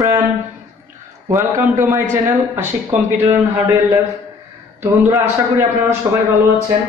friend, welcome to my channel Ashik computer and hardware lab. তো বন্ধুরা, আশা করি আপনারা সবাই ভালো আছেন।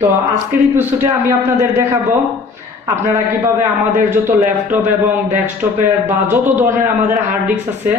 তো আজকের এপিসোডে আমি আপনাদের দেখাবো আপনারা কিভাবে আমাদের যত ল্যাপটপ এবং ডেস্কটপে বা যত ধরনের আমাদের হার্ড ডিস্ক আছে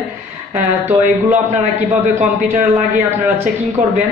তো এগুলো আপনারা কিভাবে কম্পিউটারে লাগিয়ে আপনারা চেকিং করবেন।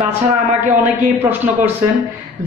তাছাড়া আমাকে অনেকেই প্রশ্ন করছেন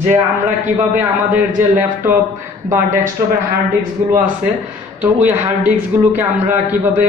যে আমরা কিভাবে আমাদের যে ল্যাপটপ বা ডেস্কটপের হার্ড ডিস্কগুলো আছে তো ওই হার্ড ডিস্কগুলোকে আমরা কিভাবে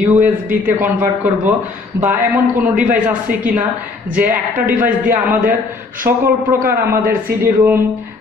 ইউএসবিতে কনভার্ট করব, বা এমন কোনো ডিভাইস আছে কি না যে একটা ডিভাইস দিয়ে আমাদের সকল প্রকার আমাদের সিডি রুম,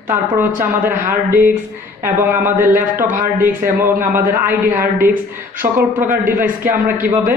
তারপর হচ্ছে আমাদের হার্ড ডিস্ক এবং আমাদের ল্যাপটপ হার্ড ডিস্ক এবং আমাদের আইডি হার্ড ডিস্ক সকল প্রকার ডিভাইসকে আমরা কিভাবে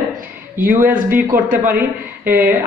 ইউএসবি করতে পারি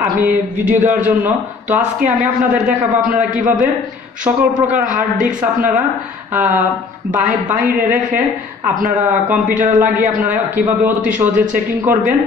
আমি ভিডিও দেওয়ার জন্য। তো আজকে আমি আপনাদের দেখাবো আপনারা কিভাবে সকল প্রকার হার্ড ডিস্ক আপনারা বাইরে রেখে আপনারা কম্পিউটারে লাগিয়ে আপনারা কিভাবে অতি সহজে চেকিং করবেন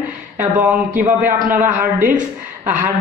এবং কিভাবে আপনারা হার্ড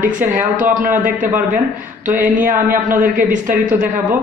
ডিস্কের হেলথও আপনারা দেখতে পারবেন। তো এ নিয়ে আমি আপনাদেরকে বিস্তারিত দেখাবো।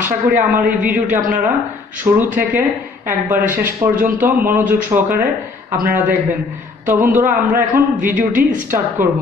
আশা করি আমার এই ভিডিওটি আপনারা শুরু থেকে একবারে শেষ পর্যন্ত মনোযোগ সহকারে আপনারা দেখবেন। তো বন্ধুরা, আমরা এখন ভিডিওটি স্টার্ট করব।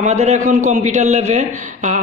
আমাদের এখন কম্পিউটার ল্যাবে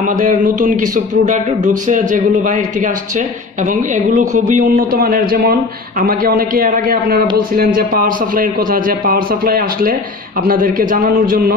আমাদের নতুন কিছু প্রোডাক্ট ঢুকছে যেগুলো বাহির থেকে আসছে এবং এগুলো খুবই উন্নত মানের। যেমন আমাকে অনেকে এর আগে আপনারা বলছিলেন যে পাওয়ার সাপ্লাইয়ের কথা, যে পাওয়ার সাপ্লাই আসলে আপনাদেরকে জানানোর জন্য।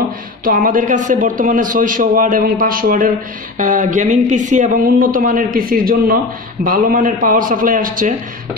তো আমাদের কাছে বর্তমানে 600 ওয়াট এবং 500 ওয়াটের গেমিং পিসি এবং উন্নত মানের পিসির জন্য ভালো মানের পাওয়ার সাপ্লাই আসছে।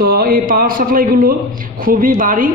তো এই পাওয়ার সাপ্লাইগুলো খুবই ভারী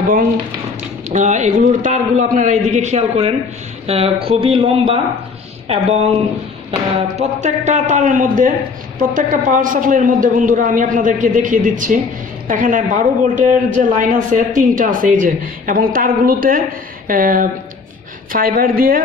এবং এগুলোর তারগুলো আপনারা এইদিকে খেয়াল করেন, খুবই লম্বা এবং প্রত্যেকটা তারের মধ্যে, প্রত্যেকটা পাওয়ার সাপ্লাইয়ের মধ্যে বন্ধুরা আমি আপনাদেরকে দেখিয়ে দিচ্ছি, এখানে 12 ভোল্টের যে লাইন আছে 3টা আছে এই যে, এবং তারগুলোতে ফাইবার দিয়ে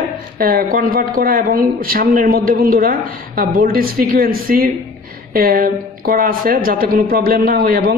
কনভার্ট করা এবং সামনের মধ্যে বন্ধুরা ভোল্টেজ ফ্রিকোয়েন্সি করা আছে যাতে কোনো প্রবলেম না হয় এবং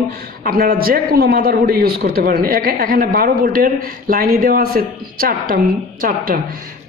আপনারা যে কোনো মাদারবোর্ডে ইউজ করতে পারেন। এখানে 12 ভোল্টের লাইনই দেওয়া আছে চারটা।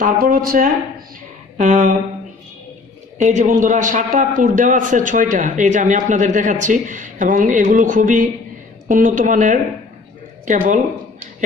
তারপর হচ্ছে এই যে বন্ধুরা 7টা পুট দেওয়া আছে 6টা, এই যে আমি আপনাদের দেখাচ্ছি, এবং এগুলো খুবই উন্নত মানের কেবল।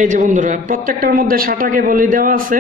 এই যে বন্ধুরা প্রত্যেকটার মধ্যে 7টা কেবলই দেওয়া আছে,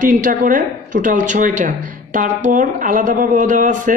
3টা করে টোটাল 6টা। তারপর আলাদাভাবেও দেওয়া আছে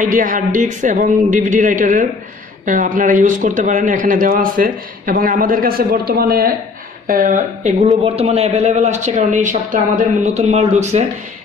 আইডিয়া হার্ড ডিস্ক এবং ডিভিডি রাইটারের আপনারা ইউজ করতে পারেন, এখানে দেওয়া আছে। এবং আমাদের কাছে বর্তমানে এগুলো বর্তমানে অ্যাভেলেবেল আসছে, কারণ এই সপ্তাহে আমাদের নতুন মাল ঢুকছে।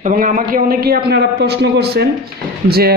এবং আমাকে অনেকেই আপনারা প্রশ্ন করছেন যে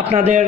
আপনাদের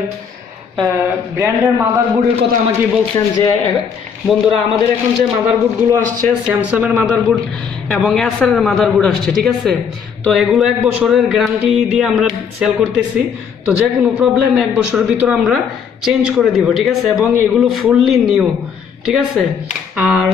ব্র্যান্ডের মাদারবোর্ডের কথা আমাকে বলছেন যে বন্ধুরা আমাদের এখন যে মাদারবোর্ডগুলো আসছে স্যামসাংয়ের মাদারবোর্ড এবং এসারের মাদারবোর্ড আসছে, ঠিক আছে। তো এগুলো 1 বছরের গ্যারান্টি দিয়ে আমরা সেল করতেছি। তো যে কোনো প্রবলেম 1 বছরের ভিতরে আমরা চেঞ্জ করে দিব, ঠিক আছে। এবং এগুলো ফুললি নিউ, ঠিক আছে। আর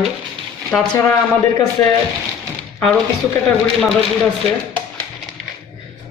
তাছাড়া আমাদের কাছে আরও কিছু ক্যাটাগরির মাদারবোর্ড আছে।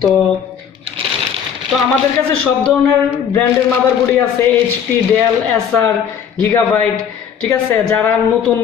তো আমাদের কাছে সব ধরনের ব্র্যান্ডের মাদারবোর্ডই আছে, এইচপি, ডেল, এসার, গিগাবাইট, ঠিক আছে। যারা নতুন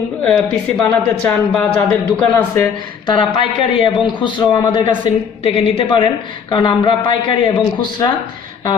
পিসি বানাতে চান বা যাদের দোকান আছে তারা পাইকারি এবং খুচরাও আমাদের কাছে থেকে নিতে পারেন, কারণ আমরা পাইকারি এবং খুচরা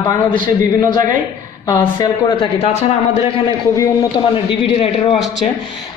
বাংলাদেশের বিভিন্ন জায়গায় সেল করে থাকি। তাছাড়া আমাদের এখানে খুবই উন্নত মানের ডিভিডি রাইটারও আসছে।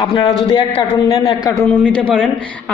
আপনারা যদি 1 কার্টুন নেন 1 কার্টুনও নিতে পারেন,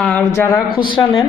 আর যারা খুচরা নেন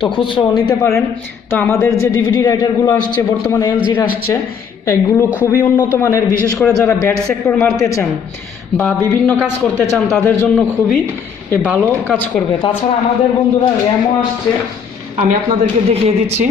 তো খুচরাও নিতে পারেন। তো আমাদের যে ডিভিডি রাইটারগুলো আসছে বর্তমানে এলজির আসছে, এগুলো খুবই উন্নত মানের, বিশেষ করে যারা ব্যাড সেক্টর মারতে চান বা বিভিন্ন কাজ করতে চান তাদের জন্য খুবই ভালো কাজ করবে। তাছাড়া আমাদের বন্ধুরা র্যামও আসছে, আমি আপনাদেরকে দেখিয়ে দিচ্ছি।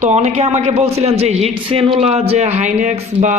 তো অনেকে আমাকে বলছিলেন যে হিটসেনওয়ালা যে হাইনেক্স বা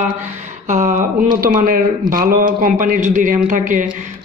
উন্নত মানের ভালো কোম্পানির যদি র্যাম থাকে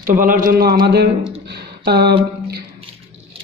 তো বলার জন্য আমাদের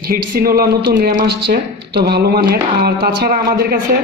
হিটসেনওয়ালা নতুন র্যাম আসছে, তো ভালো মানের। আর তাছাড়া আমাদের কাছে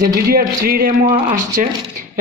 যে DDR3 র্যামও আসছে,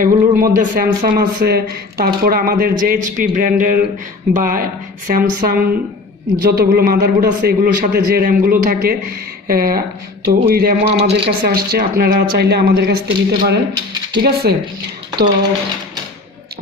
এগুলোর মধ্যে স্যামসাং আছে, তারপর আমাদের যে এইচপি ব্র্যান্ডের বা স্যামসাং যতগুলো মাদারবোর্ড আছে এগুলোর সাথে যে র্যামগুলো থাকে তো ওই র্যামও আমাদের কাছে আসছে, আপনারা চাইলে আমাদের কাছ থেকে নিতে পারেন, ঠিক আছে।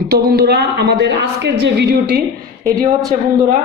তো বন্ধুরা আমাদের আজকের যে ভিডিওটি এটি হচ্ছে বন্ধুরা,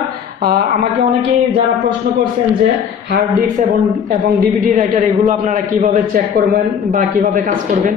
আমাকে অনেকেই যারা প্রশ্ন করছেন যে হার্ড ডিস্ক এবং ডিভিডি রাইটার এগুলো আপনারা কিভাবে চেক করবেন বা কিভাবে কাজ করবেন।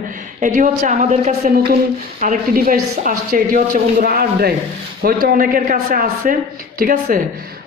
এটি হচ্ছে আমাদের কাছে নতুন আরেকটি ডিভাইস আসছে, এটি হচ্ছে বন্ধুরা হার্ড ড্রাইভ। হয়তো অনেকের কাছে আছে, ঠিক আছে,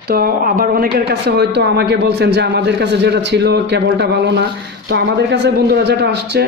তো আবার অনেকের কাছে হয়তো আমাকে বলছেন যে আমাদের কাছে যেটা ছিল কেবলটা ভালো না। তো আমাদের কাছে বন্ধুরা যেটা আসছে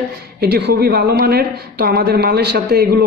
এটি খুবই ভালো মানের। তো আমাদের মালের সাথে এগুলো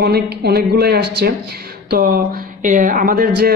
অনেকগুলোই আসছে। তো আমাদের যে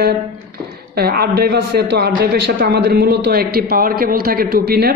হার্ড ড্রাইভ আছে, তো হার্ড ড্রাইভের সাথে আমাদের মূলত একটি পাওয়ার কেবল থাকে 2 পিনের,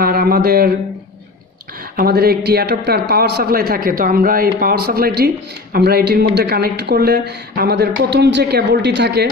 আর আমাদের একটি অ্যাডাপ্টার পাওয়ার সাপ্লাই থাকে। তো আমরা এই পাওয়ার সাপ্লাইটি আমরা এটির মধ্যে কানেক্ট করলে আমাদের প্রথম যে কেবলটি থাকে,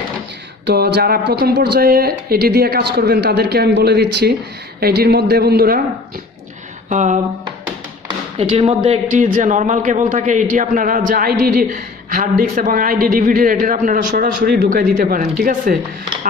তো যারা প্রথম পর্যায়ে এটি দিয়ে কাজ করবেন তাদেরকে আমি বলে দিচ্ছি, এটির মধ্যে বন্ধুরা এটির মধ্যে একটি যে নর্মাল কেবল থাকে, এটি আপনারা যে আইডি হার্ড ডিস্ক এবং আইডি ডিভিডি এটার আপনারা সরাসরি ঢুকাই দিতে পারেন, ঠিক আছে।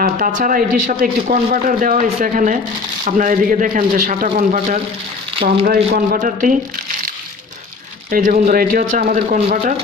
আর তাছাড়া এটির সাথে একটি কনভার্টার দেওয়া হয়েছে এখানে, আপনারা এদিকে দেখেন যে SATA কনভার্টার। তো আমরা এই কনভার্টারটি, এই যে বন্ধুরা এটি হচ্ছে আমাদের কনভার্টার।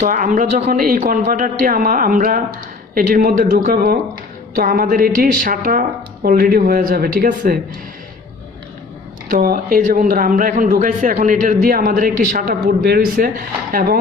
তো আমরা যখন এই কনভার্টারটি আমরা এটির মধ্যে ঢুকাবো, তো আমাদের এটি SATA অলরেডি হয়ে যাবে, ঠিক আছে। তো এই যে বন্ধুরা আমরা এখন ঢুকাইছি, এখন এটার দিয়ে আমাদের একটি SATA পোর্ট বের হইছে এবং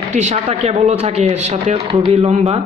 একটি SATA কেবলও থাকে এর সাথে, খুবই লম্বা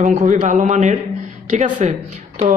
এবং খুবই ভালো মানের, ঠিক আছে। তো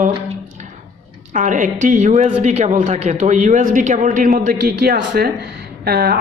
আর একটি ইউএসবি কেবল থাকে। তো ইউএসবি কেবলটির মধ্যে কি কি আছে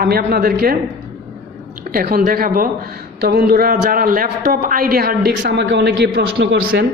আমি আপনাদেরকে এখন দেখাবো। তো বন্ধুরা যারা ল্যাপটপ আইডি হার্ড ডিস্ক, আমাকে অনেকেই প্রশ্ন করছেন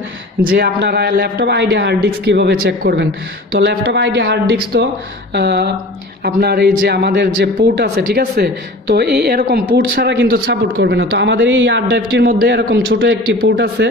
যে আপনারা ল্যাপটপ আইডি হার্ড ডিস্ক কীভাবে চেক করবেন। তো ল্যাপটপ আইডি হার্ড ডিস্ক তো আপনার এই যে আমাদের যে পোর্ট আছে, ঠিক আছে, তো এই এরকম পোর্ট ছাড়া কিন্তু সাপোর্ট করবে না। তো আমাদের এই হার্ড ড্রাইভটির মধ্যে এরকম ছোট একটি পোর্ট আছে,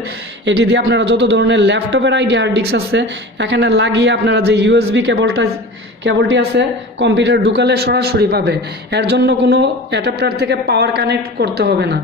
এটি দিয়ে আপনারা যত ধরনের ল্যাপটপের আইডি হার্ড ডিস্ক আছে এখানে লাগিয়ে আপনারা যে ইউএসবি কেবলটি আছে কম্পিউটার ঢুকালে সরাসরি পাবে। এর জন্য কোনো অ্যাডাপ্টার থেকে পাওয়ার কানেক্ট করতে হবে না।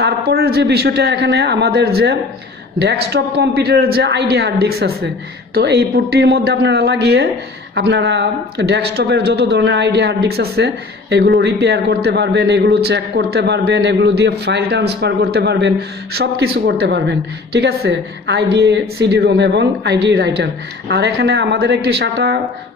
তারপরের যে বিষয়টা, এখানে আমাদের যে ডেস্কটপ কম্পিউটারের যে আইডি হার্ড ডিস্ক আছে, তো এই পোর্টটির মধ্যে আপনারা লাগিয়ে আপনারা ডেস্কটপের যত ধরনের আইডি হার্ড ডিস্ক আছে এগুলো রিপেয়ার করতে পারবেন, এগুলো চেক করতে পারবেন, এগুলো দিয়ে ফাইল ট্রান্সফার করতে পারবেন, সব কিছু করতে পারবেন, ঠিক আছে, আইডি সিডি রোম এবং আইডি রাইটার। আর এখানে আমাদের একটি SATA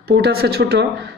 পোর্ট আছে ছোট।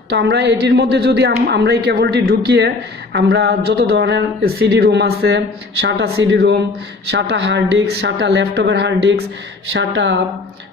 তো আমরা এটির মধ্যে যদি আমরা এই কেবলটি ঢুকিয়ে আমরা যত ধরনের সিডি রোম আছে, SATA CD ROM, SATA hard disk, SATA ল্যাপটপের হার্ড ডিস্ক, SATA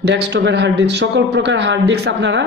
ডেস্কটপের হার্ড ডিস্ক, সকল প্রকার হার্ড ডিস্ক আপনারা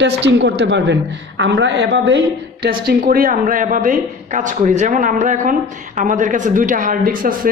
টেস্টিং করতে পারবেন। আমরা এভাবেই টেস্টিং করি, আমরা এভাবেই কাজ করি। যেমন আমরা এখন আমাদের কাছে 2টা হার্ড ডিস্ক আছে,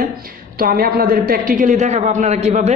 তো আমি আপনাদের প্র্যাকটিক্যালি দেখাবো আপনারা কিভাবে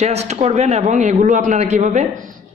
টেস্ট করবেন এবং এগুলো আপনারা কিভাবে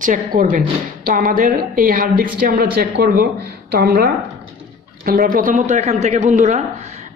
চেক করবেন। তো আমাদের এই হার্ড ডিস্কটি আমরা চেক করব। তো আমরা প্রথমত এখান থেকে বন্ধুরা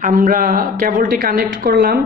আমরা কেবলটি কানেক্ট করলাম,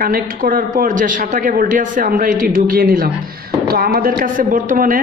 কানেক্ট করার পর যে SATA কেবলটি আছে আমরা এটি ঢুকিয়ে নিলাম। তো আমাদের কাছে বর্তমানে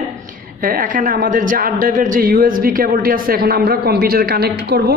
এখানে আমাদের যে হার্ড ড্রাইভের যে ইউএসবি কেবলটি আছে এখন আমরা কম্পিউটারে কানেক্ট করব,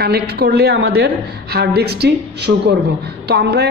কানেক্ট করলে আমাদের হার্ড ডিস্কটি শো করব। তো আমরা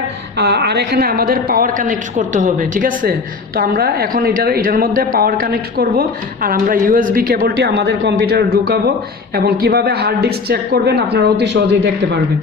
আর এখানে আমাদের পাওয়ার কানেক্ট করতে হবে, ঠিক আছে। তো আমরা এখন এটার মধ্যে পাওয়ার কানেক্ট করব আর আমরা ইউএসবি কেবলটি আমাদের কম্পিউটারে ঢুকাবো এবং কিভাবে হার্ড ডিস্ক চেক করবেন আপনারা অতি সহজেই দেখতে পারবেন।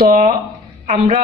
তো আমরা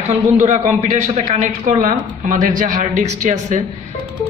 এখন বন্ধুরা কম্পিউটারের সাথে কানেক্ট করলাম আমাদের যে হার্ড ডিস্কটি আছে।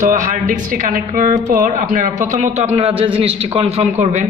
তো হার্ড ডিস্কটি কানেক্ট করার পর আপনারা প্রথমত আপনারা যে জিনিসটি কনফার্ম করবেন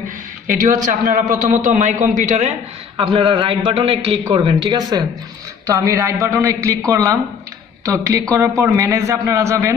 এটি হচ্ছে আপনারা প্রথমত মাই কম্পিউটারে আপনারা রাইট বাটনে ক্লিক করবেন, ঠিক আছে। তো আমি রাইট বাটনে ক্লিক করলাম। তো ক্লিক করার পর ম্যানেজে আপনারা যাবেন।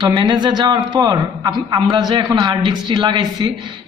তো ম্যানেজে যাওয়ার পর আমরা যে এখন হার্ড ডিস্কটি লাগাইছি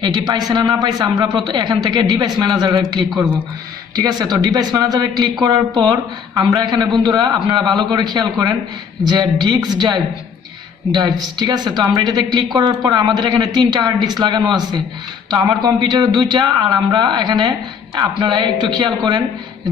এটি পাইছে না পাইছে আমরা এখান থেকে ডিভাইস ম্যানেজারে ক্লিক করব, ঠিক আছে। তো ডিভাইস ম্যানেজারে ক্লিক করার পর আমরা এখানে বন্ধুরা আপনারা ভালো করে খেয়াল করেন যে ডিস্ক ড্রাইভস, ঠিক আছে। তো আমরা এটাতে ক্লিক করার পর আমাদের এখানে 3টা হার্ড ডিস্ক লাগানো আছে। তো আমার কম্পিউটারে 2টা আর আমরা এখানে আপনারা একটু খেয়াল করেন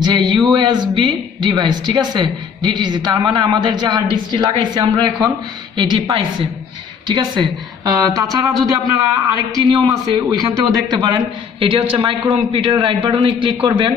যে ইউএসবি ডিভাইস, ঠিক আছে, ডিটিসি, তার মানে আমাদের যে হার্ড ডিস্কটি লাগাইছি আমরা এখন এটি পাইছে, ঠিক আছে। তাছাড়া যদি আপনারা আরেকটি নিয়ম আছে ওইখান থেকেও দেখতে পারেন, এটি হচ্ছে মাইক্রো কম্পিউটারের রাইট বাটনে ক্লিক করবেন,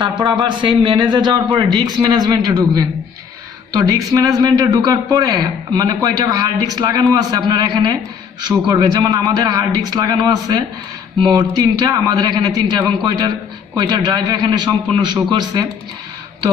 তারপর আবার সেম ম্যানেজে যাওয়ার পরে ডিস্ক ম্যানেজমেন্টে ঢুকবেন। তো ডিস্ক ম্যানেজমেন্টে ঢোকার পরে মানে কয়টা হার্ড ডিস্ক লাগানো আছে আপনারা এখানে শো করবে। যেমন আমাদের হার্ড ডিস্ক লাগানো আছে মোট 3টা, আমাদের এখানে 3টা এবং কয়টা ড্রাইভ এখানে সম্পূর্ণ শো করছে। তো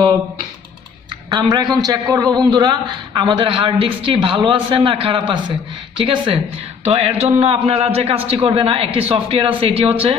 আমরা এখন চেক করব বন্ধুরা আমাদের হার্ড ডিস্কটি ভালো আছে না খারাপ আছে, ঠিক আছে। তো এর জন্য আপনারা যে কাজটি করবেন, একটি সফটওয়্যার আছে, এটি হচ্ছে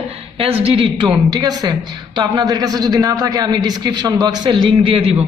HDD টোন, ঠিক আছে। তো আপনাদের কাছে যদি না থাকে আমি ডিসক্রিপশন বক্সে লিঙ্ক দিয়ে দিব।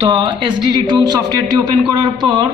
তো HDD টোন সফটওয়্যারটি ওপেন করার পর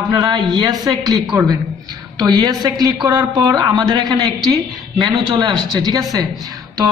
আপনারা ইয়েসে ক্লিক করবেন। তো ইয়েসে ক্লিক করার পর আমাদের এখানে একটি মেনু চলে আসছে, ঠিক আছে। তো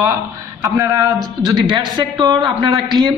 আপনারা যদি ব্যাড সেক্টর আপনারা ক্লিন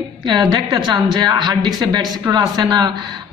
দেখতে চান যে হার্ড ডিস্কে ব্যাড সেক্টর আছে না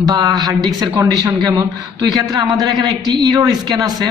বা হার্ড ডিস্কের কন্ডিশন কেমন, তো এই ক্ষেত্রে আমাদের এখানে একটি ইরর স্ক্যান আছে।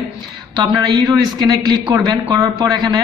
তো আপনারা ইরর স্ক্যানে ক্লিক করবেন, করার পর এখানে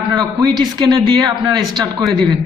আপনারা কুইট স্ক্যানে দিয়ে আপনারা স্টার্ট করে দিবেন।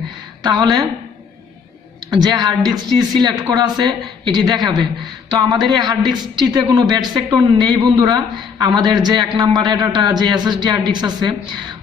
তাহলে যে হার্ড ডিস্কটি সিলেক্ট করা আছে এটি দেখাবে। তো আমাদের এই হার্ড ডিস্কটিতে কোনো ব্যাড সেক্টর নেই বন্ধুরা, আমাদের যে 1 নাম্বার ডাটা যে SSD হার্ড ডিস্ক আছে।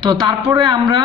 তো তারপরে আমরা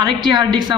আরেকটি হার্ড ডিস্ক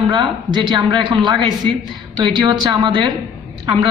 যেটি আমরা এখন লাগাইছি, তো এটি হচ্ছে আমাদের আমরা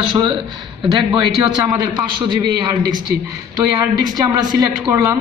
দেখব এটি হচ্ছে আমাদের 500 GB এই হার্ড ডিস্কটি। তো এই হার্ড ডিস্কটি আমরা সিলেক্ট করলাম।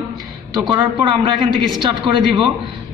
তো করার পর আমরা এখান থেকে স্টার্ট করে দিব।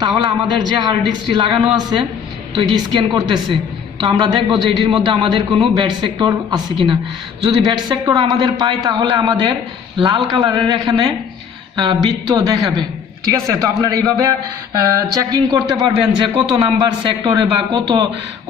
তাহলে আমাদের যে হার্ড ডিস্কটি লাগানো আছে তো এটি স্ক্যান করতেছে। তো আমরা দেখব যে এটির মধ্যে আমাদের কোনো ব্যাড সেক্টর আছে কিনা। যদি ব্যাড সেক্টর আমাদের পাই তাহলে আমাদের লাল কালারের এখানে বৃত্ত দেখাবে, ঠিক আছে। তো আপনারা এইভাবে চেকিং করতে পারবেন যে কত নাম্বার সেক্টরে বা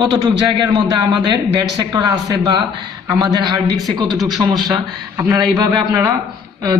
কতটুক জায়গার মধ্যে আমাদের ব্যাড সেক্টর আছে বা আমাদের হার্ড ডিস্কে কতটুক সমস্যা। আপনারা এইভাবে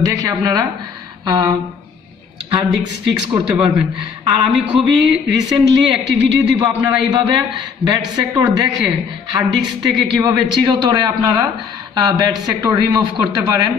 দেখে আপনারা হার্ড ডিস্ক ফিক্স করতে পারবেন। আর আমি খুবই রিসেন্টলি একটি ভিডিও দিব, আপনারা এইভাবে ব্যাড সেক্টর দেখে হার্ড ডিস্ক থেকে কিভাবে চিরতরে আপনারা ব্যাড সেক্টর রিমুভ করতে পারেন,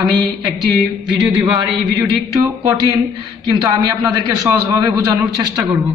আমি একটি ভিডিও দিব। আর এই ভিডিওটি একটু কঠিন, কিন্তু আমি আপনাদেরকে সহজভাবে বোঝানোর চেষ্টা করব।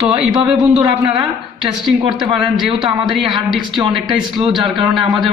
তো এইভাবে বন্ধুরা আপনারা টেস্টিং করতে পারেন। যেহেতু আমাদের এই হার্ড ডিস্কটি অনেকটাই স্লো, যার কারণে আমাদের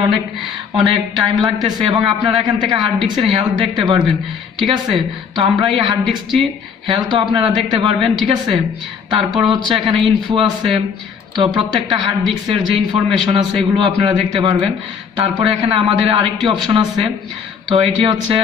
অনেক টাইম লাগতেছে, এবং আপনারা এখান থেকে হার্ড ডিস্কের হেলথ দেখতে পারবেন, ঠিক আছে। তো আমরা এই হার্ড ডিস্কটি হেলথও আপনারা দেখতে পারবেন, ঠিক আছে। তারপর হচ্ছে এখানে ইনফো আছে, তো প্রত্যেকটা হার্ড ডিস্কের যে ইনফরমেশন আছে এগুলো আপনারা দেখতে পারবেন। তারপরে এখানে আমাদের আরেকটি অপশন আছে, তো এটি হচ্ছে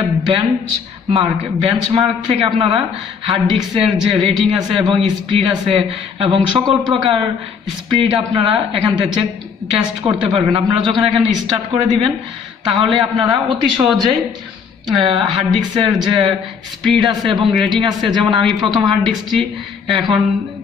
বেঞ্চমার্ক থেকে আপনারা হার্ড ডিস্কের যে রেটিং আছে এবং স্পিড আছে এবং সকল প্রকার স্পিড আপনারা এখান থেকে টেস্ট করতে পারবেন। আপনারা যখন এখানে স্টার্ট করে দিবেন তাহলে আপনারা অতি সহজেই হার্ড ডিস্কের যে স্পিড আছে এবং রেটিং আছে, যেমন আমি প্রথম হার্ড ডিস্কটি এখন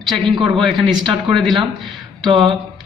চেকিং করব, এখানে স্টার্ট করে দিলাম। তো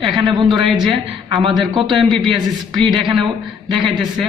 এখানে বন্ধুরা এই যে আমাদের কত MBPS স্পিড এখানেও দেখাইতেছে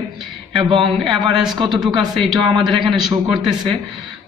এবং অ্যাভারেজ কতটুকু আছে এটাও আমাদের এখানে শো করতেছে।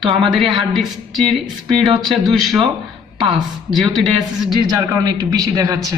তো আমাদের এই হার্ড ডিস্কটির স্পিড হচ্ছে 205, যেহেতু এটা SSD যার কারণে একটু বেশি দেখাচ্ছে।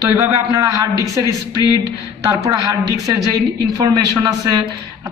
তো এইভাবে আপনারা হার্ড ডিস্কের স্পিড, তারপর হার্ড ডিস্কের যে ইনফরমেশন আছে,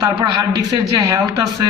তারপর হার্ড ডিস্কের যে হেলথ আছে,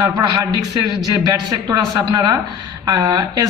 তারপর হার্ড ডিস্কের যে ব্যাড সেক্টর আছে, আপনারা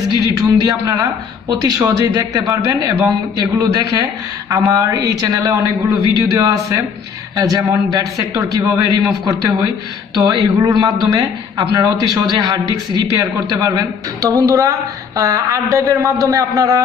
HDD টোন দিয়ে আপনারা অতি সহজেই দেখতে পারবেন। এবং এগুলো দেখে আমার এই চ্যানেলে অনেকগুলো ভিডিও দেওয়া আছে, যেমন ব্যাড সেক্টর কিভাবে রিমুভ করতে হয়। তো এগুলোর মাধ্যমে আপনারা অতি সহজে হার্ড ডিস্ক রিপেয়ার করতে পারবেন। তো বন্ধুরা, হার্ড ড্রাইভের মাধ্যমে আপনারা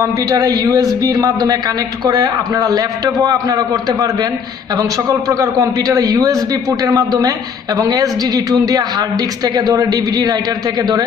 কম্পিউটারে USB-র মাধ্যমে কানেক্ট করে আপনারা ল্যাপটপও আপনারা করতে পারবেন, এবং সকল প্রকার কম্পিউটারে USB পুটের মাধ্যমে এবং HDD টোন দিয়ে হার্ড ডিস্ক থেকে ধরে DVD রাইটার থেকে ধরে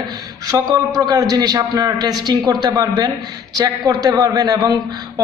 সকল প্রকার জিনিস আপনারা টেস্টিং করতে পারবেন, চেক করতে পারবেন এবং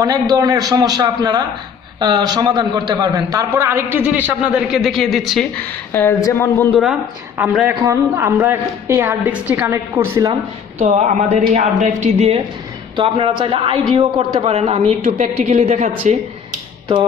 অনেক ধরনের সমস্যা আপনারা সমাধান করতে পারবেন। তারপর আরেকটি জিনিস আপনাদেরকে দেখিয়ে দিচ্ছি, যেমন বন্ধুরা আমরা এই হার্ড ডিস্কটি কানেক্ট করছিলাম, তো আমাদের এই হার্ড ড্রাইভটি দিয়ে তো আপনারা চাইলে IDEও করতে পারেন। আমি একটু প্র্যাকটিক্যালি দেখাচ্ছি। তো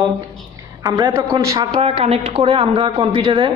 আমরা এতক্ষণ SATA কানেক্ট করে আমরা কম্পিউটারে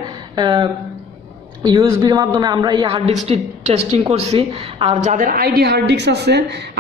USB-র মাধ্যমে আমরা এই হার্ড ডিস্কটি টেস্টিং করছি। আর যাদের IDE হার্ড ডিস্ক আছে,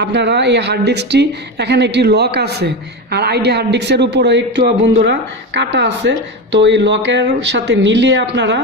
আপনারা এই হার্ড ডিস্কটি এখানে একটি লক আছে, আর IDE হার্ড ডিস্কের উপরে একটু বন্ধুরা কাটা আছে, তো এই লকের সাথে মিলিয়ে আপনারা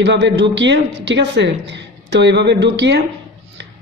এভাবে ঢুকিয়ে, ঠিক আছে, তো এইভাবে ঢুকিয়ে,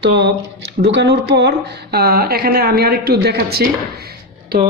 তো ঢুকানোর পর এখানে আমি আরেকটু দেখাচ্ছি। তো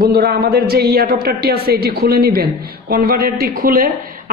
বন্ধুরা আমাদের যে অ্যাডাপ্টারটি আছে এটি খুলে নেবেন, কনভার্টারটি খুলে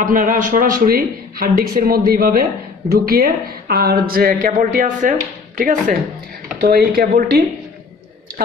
আপনারা সরাসরি হার্ড ডিস্কের মধ্যে এইভাবে ঢুকিয়ে, আর যে কেবলটি আছে, ঠিক আছে, তো এই কেবলটি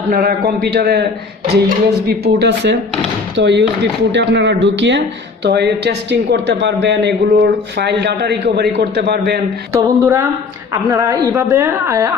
আপনারা কম্পিউটারে যে USB পোর্ট আছে, তো USB পোর্টে আপনারা ঢুকিয়ে তো এই টেস্টিং করতে পারবেন, এগুলোর ফাইল ডাটা রিকভারি করতে পারবেন। তো বন্ধুরা আপনারা এইভাবে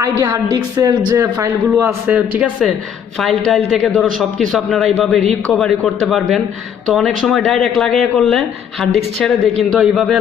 আইডি হার্ড ডিস্কের যে ফাইলগুলো আছে, ঠিক আছে, ফাইল টাইল থেকে ধরো সব কিছু আপনারা এইভাবে রিকভারি করতে পারবেন। তো অনেক সময় ডাইরেক্ট লাগিয়ে করলে হার্ড ডিস্ক ছেড়ে দেয়, কিন্তু এইভাবে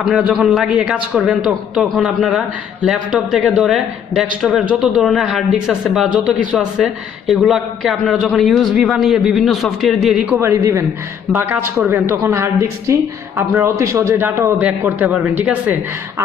আপনারা যখন লাগিয়ে কাজ করবেন তখন আপনারা ল্যাপটপ থেকে ধরে ডেস্কটপের যত ধরনের হার্ড ডিস্ক আছে বা যত কিছু আছে এগুলোকে আপনারা যখন ইউএসবি বানিয়ে বিভিন্ন সফটওয়্যার দিয়ে রিকভারি দিবেন বা কাজ করবেন, তখন হার্ড ডিস্কটি আপনারা অতি সহজে ডাটাও ব্যাক করতে পারবেন, ঠিক আছে।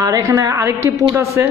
আর এখানে আরেকটি পোর্ট আছে,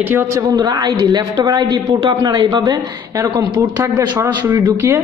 এটি হচ্ছে বন্ধুরা আইডি, ল্যাপটপের আইডি পোর্টও আপনারা এইভাবে এরকম পোর্ট থাকবে, সরাসরি ঢুকিয়ে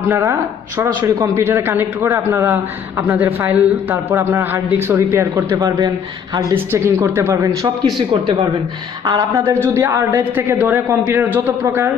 আপনারা সরাসরি কম্পিউটারে কানেক্ট করে আপনারা আপনাদের ফাইল, তারপর আপনারা হার্ড ডিস্কও রিপেয়ার করতে পারবেন, হার্ড ডিস্ক চেকিং করতে পারবেন, সব কিছুই করতে পারবেন। আর আপনাদের যদি হার্ড থেকে ধরে কম্পিউটার যত প্রকার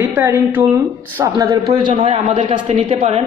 রিপেয়ারিং টুলস আপনাদের প্রয়োজন হয় আমাদের কাছ থেকে নিতে পারেন।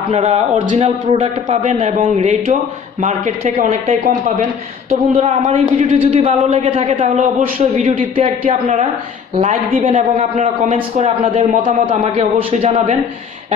আপনারা অরিজিনাল প্রোডাক্ট পাবেন এবং রেটও মার্কেট থেকে অনেকটাই কম পাবেন। তো বন্ধুরা আমার এই ভিডিওটি যদি ভালো লেগে থাকে তাহলে অবশ্যই ভিডিওটিতে একটি আপনারা লাইক দিবেন এবং আপনারা কমেন্টস করে আপনাদের মতামত আমাকে অবশ্যই জানাবেন,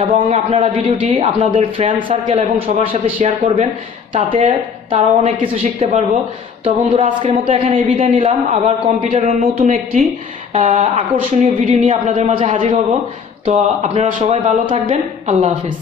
এবং আপনারা ভিডিওটি আপনাদের ফ্রেন্ড সার্কেল এবং সবার সাথে শেয়ার করবেন, তাতে তারাও অনেক কিছু শিখতে পারবো। তো বন্ধুরা আজকের মতো এখানে এই বিদায় নিলাম, আবার কম্পিউটারের নতুন একটি আকর্ষণীয় ভিডিও নিয়ে আপনাদের মাঝে হাজির হব। তো আপনারা সবাই ভালো থাকবেন, আল্লাহ হাফেজ।